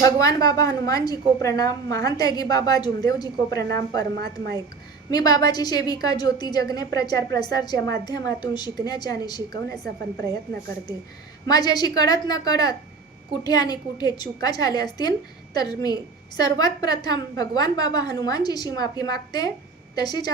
भगवान बाबा हनुमान जी को प्रणाम, महान त्यागी बाबा जुमदेव जी को प्रणाम, परमात्मा एक। मी बाबाची सेविका ज्योती जगने प्रचार प्रसारच्या माध्यमातून शिकण्याचा आणि शिकवण्याचा पण प्रयत्न करते। माझ्याशी कळत न कळत कुठे आणि कुठे चुका झाल्या असतील तर मी सर्वात प्रथम भगवान बाबा हनुमानजीशी माफी मागते। तसेच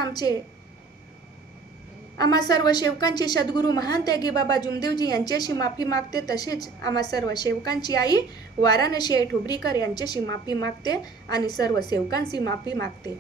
आम्हा सर्व सेवकांची सद्गुरू महान त्यागी बाबा जुमदेवजी यांच्याशी माफी मागते। तसेच आम्हा सर्व सेवकांची आई वाराणसी आई ठुबरीकर यांच्याशी माफी मागते आणि सर्व सेवकांची माफी मागते।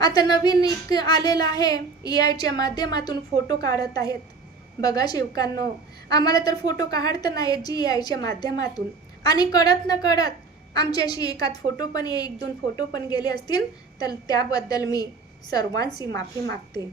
आता नवीन एक आलेला आहे, AI माध्यमातून फोटो काढत आहेत। बघा सेवकांनो, आम्हाला तर फोटो काढता नाही येत जी AI माध्यमातून, आणि कळत न कळत आमच्याशी एकात फोटो पण एक दोन फोटो पण गेले असतील तर त्याबद्दल मी सर्वांची माफी मागते।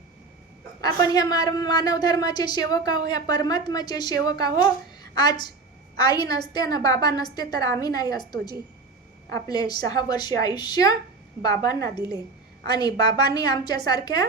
आपण ह्या मानव धर्माचे सेवक आहो, ह्या परमात्म्याचे सेवक आहो। आज आई नसते ना बाबा नसते तर आम्ही नाही असतो जी। आपले 6 वर्ष आयुष्य बाबांना दिले आणि बाबांनी आमच्यासारख्या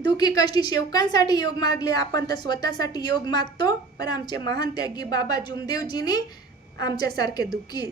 दुखी कष्टी सेवकांसाठी योग मागले। आपण तर स्वतःसाठी योग मागतो, पण आमचे महान त्यागी बाबा जुमदेवजींनी आमच्यासारखे दुखी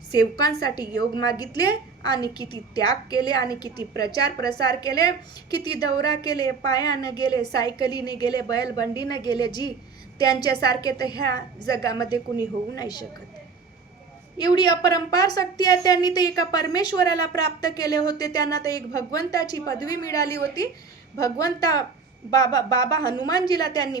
सेवकांसाठी योग मागितले आणि किती त्याग केले आणि किती प्रचार प्रसार केले, किती दौरा केले, पायाने गेले, सायकलीने गेले, बैलबंडीने गेले जी। त्यांच्यासारखे तर ह्या जगामध्ये कुणी होऊ नाही शकत। एवढी अपरंपार शक्ती आहे, त्यांनी ते एका परमेश्वराला प्राप्त केले होते। त्यांना तर एक भगवंताची पदवी मिळाली होती। भगवंता बाबा हनुमानजीला त्यांनी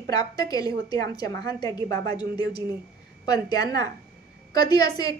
प्राप्त केले होते आमच्या महान त्यागी बाबा जुमदेवजींनी। पण त्यांना कधी असे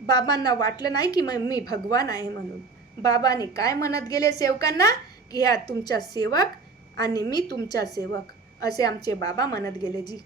बाबांना वाटलं नाही की मी भगवान आहे म्हणून। बाबांनी काय म्हणत गेले सेवकांना की ह्या तुमचा सेवक आणि मी तुमचा सेवक, असे आमचे बाबा म्हणत गेले जी।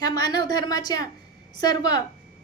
ह्या सर्व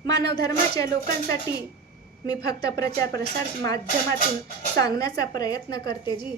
मानव धर्माच्या लोकांसाठी मी फक्त प्रचार प्रसार माध्यमातून सांगण्याचा प्रयत्न करते जी।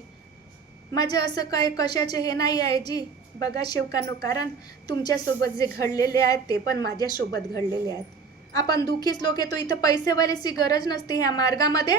माझं असं काय कशाचे हे नाही आहे जी। बघा सेवकांनो, कारण तुमच्यासोबत जे घडलेले आहेत ते पण माझ्यासोबत घडलेले आहेत। आपण दुखीच लोक येतो, इथं पैसेवाल्याची गरज नसते ह्या मार्गामध्ये।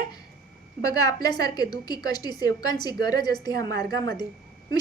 बघा आपल्यासारखे दुखी कष्टी सेवकांची गरज असते ह्या मार्गामध्ये। मी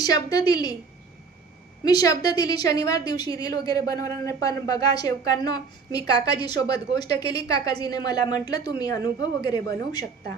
शब्द दिली शनिवार दिवशी रील वगैरे बनवणार, पण बघा सेवकांनो, मी काकाजी सोबत गोष्ट केली। काकाजीने मला म्हटलं तुम्ही अनुभव वगैरे बनवू शकता,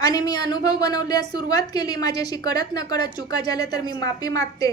आणि मी अनुभव बनवण्यास सुरुवात केली। माझ्याशी कळत न कळत चुका झाल्या तर मी माफी मागते।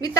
मी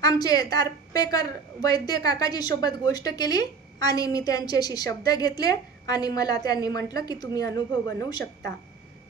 आमचे तारपेकर वैद्य काकाजी सोबत गोष्ट केली आणि मी त्यांच्याशी शब्द घेतले आणि मला त्यांनी म्हटलं की तुम्ही अनुभव बनवू शकता।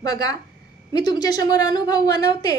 बघा मी तुमच्यासमोर अनुभव बनवते।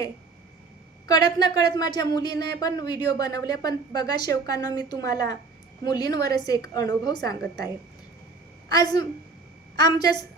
कळत न कळत माझ्या मुलीने पण व्हिडिओ बनवले, पण बघा सेवकांना, मी तुम्हाला मुलींवरच एक अनुभव सांगत आहे। आज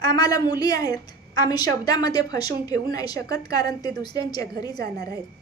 आम्हाला मुली आहेत, आम्ही शब्दामध्ये फसवून ठेवू नाही शकत, कारण ते दुसऱ्यांच्या घरी जाणार आहेत।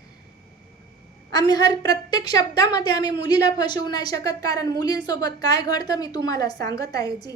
आम्ही प्रत्येक शब्दामध्ये आम्ही मुलीला फसवू नाही शकत, कारण मुलींसोबत काय घडतं मी तुम्हाला सांगत आहे जी।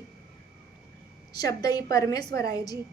शब्द ही परमेश्वर आहे जी।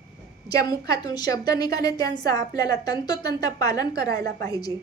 ज्या मुखातून शब्द निघाले त्यांचा आपल्याला तंतोतंत पालन करायला पाहिजे।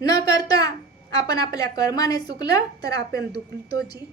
न करता आपण आपल्या कर्माने चुकलं तर आपण दुखतो जी।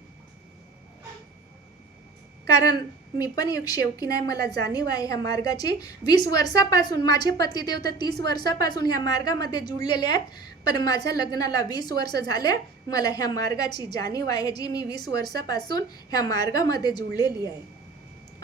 कारण मी पण एक सेवकी नाही, मला जाणीव आहे ह्या मार्गाची। 20 वर्षापासून माझे पतिदेव तर 30 वर्षापासून ह्या मार्गामध्ये जुळलेले आहेत, पण माझ्या लग्नाला 20 वर्ष झाले। मला ह्या मार्गाची जाणीव आहे जी। मी 20 वर्षापासून ह्या मार्गामध्ये जुळलेली आहे।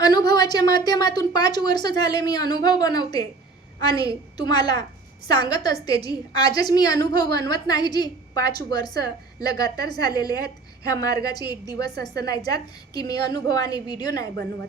अनुभवाच्या माध्यमातून 5 वर्ष झाले मी अनुभव बनवते आणि तुम्हाला सांगत असते जी। आजच मी अनुभव बनवत नाही जी, 5 वर्ष लगातार झालेले आहेत ह्या मार्गाची। एक दिवस असं नाही जात की मी अनुभव आणि व्हिडिओ नाही बनवत,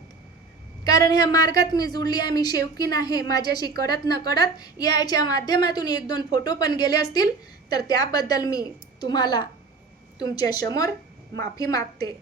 कारण ह्या मार्गात मी जुळली आहे, मी सेवकीन आहे। माझ्याशी कळत न कळत याच्या माध्यमातून 1-2 फोटो पण गेले असतील तर त्याबद्दल मी तुम्हाला तुमच्या समोर माफी मागते।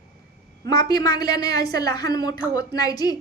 माफी मागल्याने असं लहान मोठं होत नाही जी।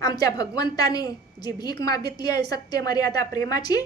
आमच्या भगवंताने जी भीक मागितली आहे सत्य मर्यादा प्रेमाची,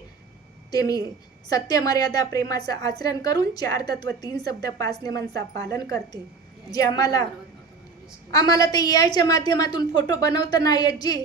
ते मी सत्य मर्यादा प्रेमाचं आचरण करून 4 तत्व 3 शब्द 5 नियमांचा पालन करते। जे आम्हाला ते याच्या माध्यमातून फोटो बनवता नाही येत जी,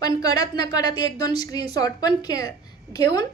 पण कळत न कळत 1-2 स्क्रीनशॉट पण घेऊन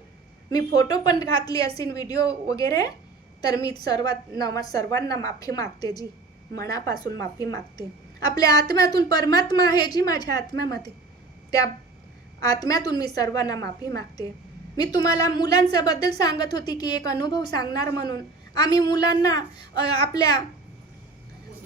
मी फोटो पण घातली असेल व्हिडिओ वगैरे, तर मी सर्वांना माफी मागते जी। मनापासून माफी मागते। आपल्या आत्म्यातून परमात्मा आहे जी माझ्या आत्म्यामध्ये, त्या आत्म्यातून मी सर्वांना माफी मागते। मी तुम्हाला मुलांच्या बद्दल सांगत होती की एक अनुभव सांगणार म्हणून। आम्ही मुलांना आपल्या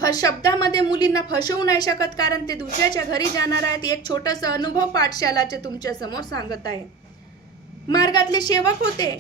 शब्दामध्ये मुलींना फसवू नाही शकत, कारण ते दुसऱ्याच्या घरी जाणार आहेत. एक छोटासा अनुभव पाठशालाचे तुमच्या समोर सांगत आहे. मार्गातले सेवक होते,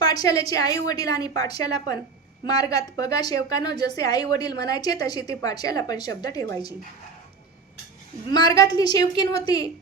पाठशालेचे आई वडील आणि पाठशाला पण. मार्गात बघा सेवकानं, जसे आई वडील म्हणायचे तशी ती पाठशाला पण शब्द ठेवायची. मार्गातली सेवकीन होती.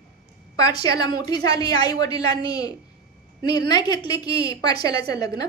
पाठशाला मोठी झाली, आई वडिलांनी निर्णय घेतले की पाठशालाचं लग्न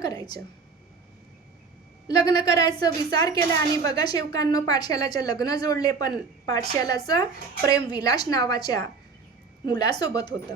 करायचं विचार केला. आणि बघा सेवकांनो, पाठशालाचं लग्न जोडले. पण पाठशालाचं प्रेम विलास नावाच्या मुलासोबत होतं.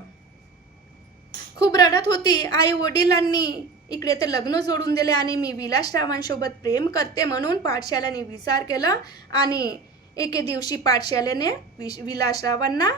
खूप रडत होती. आई वडिलांनी इकडे तर लग्न जोडून दिले आणि मी विलासरावांसोबत प्रेम करते म्हणून पाठशालाने विचार केला. आणि एके दिवशी पाठशालेने विलासरावांना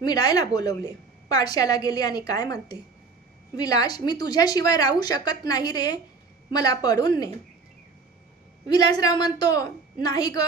मिळायला बोलवले. पाठशाला गेली आणि काय म्हणते, विलास, मी तुझ्याशिवाय राहू शकत नाही रे, मला पडून ने. विलासराव म्हणतो, नाही ग,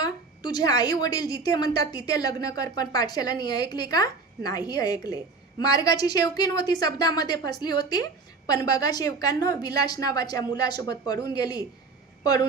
तुझे आई वडील जिथे म्हणतात तिथे लग्न कर. पण पाठशालाने ऐकले का? नाही ऐकले. मार्गाची सेवकीन होती, शब्दामध्ये फसली होती. पण बघा सेवकांना, विलास नावाच्या मुलासोबत पडून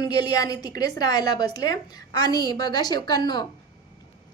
गेली आणि तिकडेच राहायला बसले. आणि बघा सेवकांनो,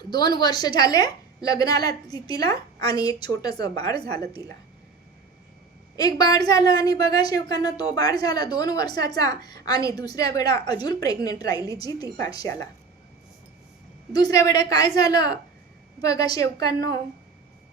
2 वर्ष झाले लग्नाला तिला, आणि एक छोटंसं बाळ झालं तिला. एक बाळ झालं आणि बघा सेवकांना, तो बाळ झाला 2 वर्षाचा. आणि दुसऱ्या वेळा अजून प्रेग्नेंट राहिली जी ती पाठशाला. दुसऱ्या वेळा काय झालं बघा सेवकांनो,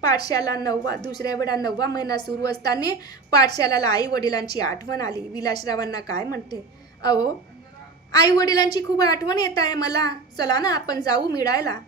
पाठशाला दुसऱ्या वेळा 9वा महिना सुरू असताना पाठशालाला आई वडिलांची आठवण आली. विलासरावांना काय म्हणते, अहो आई वडिलांची खूप आठवण येत आहे मला, चला ना आपण जाऊ मिळायला.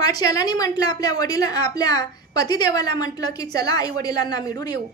पाठशालाने म्हटलं, आपल्या पतिदेवाला म्हटलं की चला आई वडिलांना मिळून येऊ.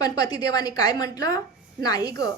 पण पतिदेवाने काय म्हटलं, नाही ग,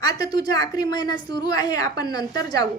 आता तुझा आखरी महिना सुरू आहे, आपण नंतर जाऊ.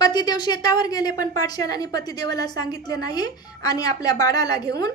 पतिदेव शेतावर गेले. पण पाठशालाने पतिदेवाला सांगितले नाही आणि आपल्या बाळाला घेऊन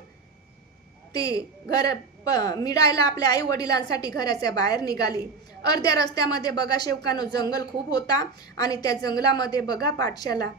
ते मिळायला आपल्या आई वडिलांसाठी घराच्या बाहेर निघाली. अर्ध्या रस्त्यामध्ये बघा सेवकानो, जंगल खूप होता. आणि त्या जंगलामध्ये बघा पाठशाला,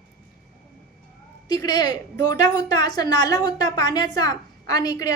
तिकडे ढोडा होता, असं नाला होता पाण्याचा. आणि इकडे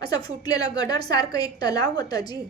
असं फुटलेलं गडर सारखं एक तलाव होतं जी.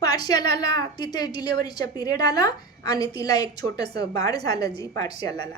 पाठशालाला तिथे डिलेव्हरीचा पिरियड आला आणि तिला एक छोटंसं बाळ झालं जी. पाठशालाला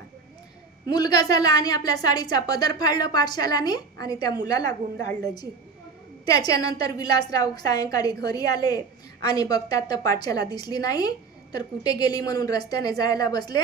मुलगा झाला आणि आपल्या साडीचा पदर फाडलं पाठशालाने आणि त्या मुलाला गुंडाळलं जी. त्याच्यानंतर विलासराव सायंकाळी घरी आले आणि बघतात तर पाठशाला दिसली नाही. तर कुठे गेली म्हणून रस्त्याने जायला बसले,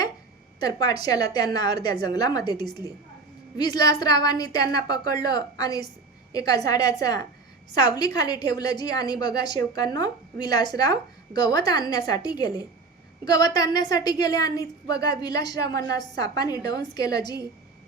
तर पाठशाला त्यांना अर्ध्या जंगलामध्ये दिसली. विलासरावांनी त्यांना पकडलं आणि एका झाडाच्या सावलीखाली ठेवलं जी. आणि बघा सेवकांनो, विलासराव गवत आणण्यासाठी गेले आणि बघा विलासरावांना सापाने डंस केलं जी.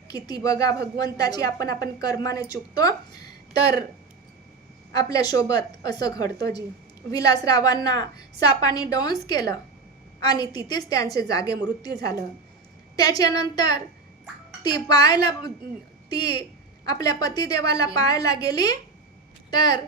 किती बघा भगवंताची आपण कर्माने चुकतो तर आपल्यासोबत असं घडतं जी. विलासरावांना सापाने डंस केलं आणि तिथेच त्यांचे जागे मृत्यू झालं. त्याच्यानंतर ती आपल्या पतिदेवाला पाहायला गेली. तर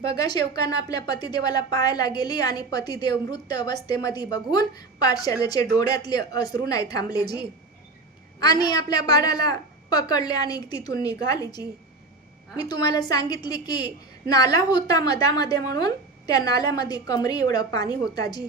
बघा सेवकांना आपल्या पतिदेवाला पाहायला गेली आणि पतिदेव मृत अवस्थेमध्ये बघून पाठशालेचे डोळ्यातले अश्रू नाही थांबले जी. आणि आपल्या बाळाला पकडले आणि तिथून निघाली जी. मी तुम्हाला सांगितली की नाला होता मधामध्ये म्हणून त्या नाल्यामध्ये कमरी एवढं पाणी होता जी.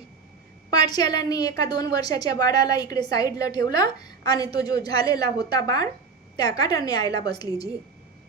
पाठशालांनी एका 2 वर्षाच्या बाळाला इकडे साईडला ठेवलं आणि तो जो झालेला होता बाळ त्या काठाने यायला बसली जी.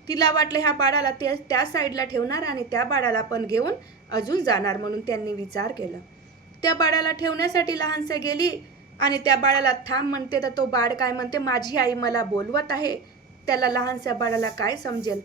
तिला वाटलं ह्या बाळाला त्या साईडला ठेवणार आणि त्या बाळाला पण घेऊन अजून जाणार म्हणून त्यांनी विचार केला. त्या बाळाला ठेवण्यासाठी लहानसे गेली आणि त्या बाळाला थांब म्हणते तर तो बाळ काय म्हणते, माझी आई मला बोलवत आहे. त्याला लहानशा बाळाला काय समजेल.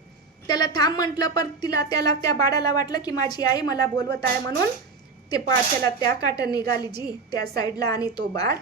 त्याला थांब म्हटलं पण त्या बाळाला वाटलं की माझी आई मला बोलवत आहे म्हणून ते पाठशाला त्या काठं निघाली जी त्या साईडला. आणि तो बाळ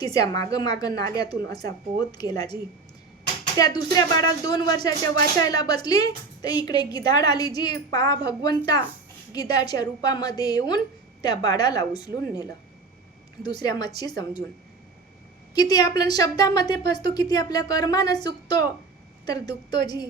तिच्या मागं नाल्यातून असा पोत केला जी. त्या दुसऱ्या बाळाला 2 वर्षाच्या वाचायला बसली तर इकडे गिधाड आली जी. पहा भगवंता, गिधाडच्या रूपामध्ये येऊन त्या बाळाला उचलून नेलं दुसऱ्या मच्छी समजून. किती आपण शब्दामध्ये फसतो, किती आपल्या कर्मानं चुकतो तर दुखतो जी.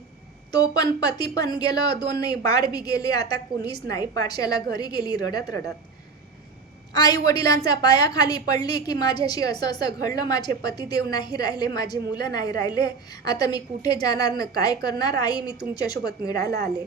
तो पण पती पण गेलं, 2 बाळ बी गेले, आता कोणीच नाही. पाठशाला घरी गेली रडत रडत. आई वडिलांचा पायाखाली पडली की माझ्याशी असं घडलं, माझे पतिदेव नाही राहिले, माझे मुलं नाही राहिले, आता मी कुठे जाणार न काय करणार. आई, मी तुमच्यासोबत मिळायला आले.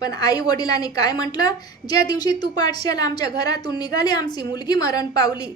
पण आई वडिलांनी काय म्हटलं, ज्या दिवशी तू पाठशाला आमच्या घरातून निघाली आमची मुलगी मरण पावली.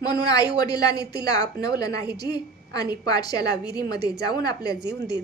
म्हणून आई वडिलांनी तिला अपनवलं नाही जी, आणि पाठशाला विहिरीमध्ये जाऊन आपल्या जीवन दे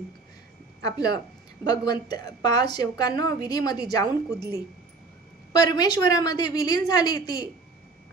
आपलं भगवंत 5 सेवकांना विहिरीमध्ये जाऊन कुदली, परमेश्वरामध्ये विलीन झाली ती.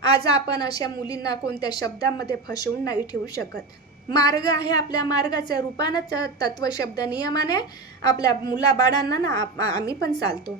आज आपण अशा मुलींना कोणत्या शब्दामध्ये फसवून नाही ठेवू शकत. मार्ग आहे, आपल्या मार्गाच्या रूपानंच तत्व शब्द नियमाने आपल्या मुलाबाळांना ना आम्ही पण चालतो.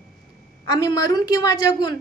आम्ही मरून किंवा जगून,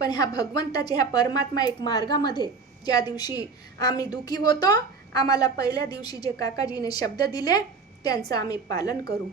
पण ह्या भगवंताच्या ह्या परमात्मा एक मार्गामध्ये ज्या दिवशी आम्ही दुखी होतो, आम्हाला पहिल्या दिवशी जे काकाजीने शब्द दिले त्यांचं आम्ही पालन करू.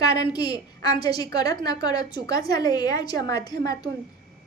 कारण की आमच्याशी कळत न कळत चुका झाल्या याच्या माध्यमातून,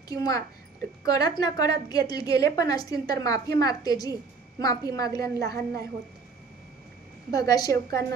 किंवा कळत न कळत गेले पण असतील तर माफी मागते जी. माफी मागल्यानं लहान नाही होत. बघा सेवकांना,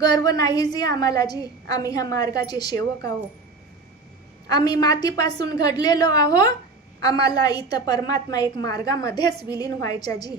गर्व नाही जी आम्हाला जी, आम्ही ह्या मार्गाचे सेवक आहो. आम्ही मातीपासून घडलेलो आहो. आम्हाला इथं परमात्मा एक मार्गामध्येच विलीन व्हायचा जी.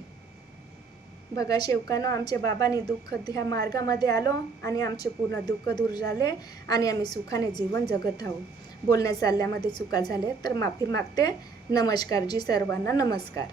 बघा सेवकांना, आमच्या बाबांनी दुःख ह्या मार्गामध्ये आलो आणि आमचे पूर्ण दुःख दूर झाले आणि आम्ही सुखाने जीवन जगत आहोत. बोलण्या चालल्यामध्ये चुका झाले तर माफी मागते. नमस्कार जी सर्वांना, नमस्कार.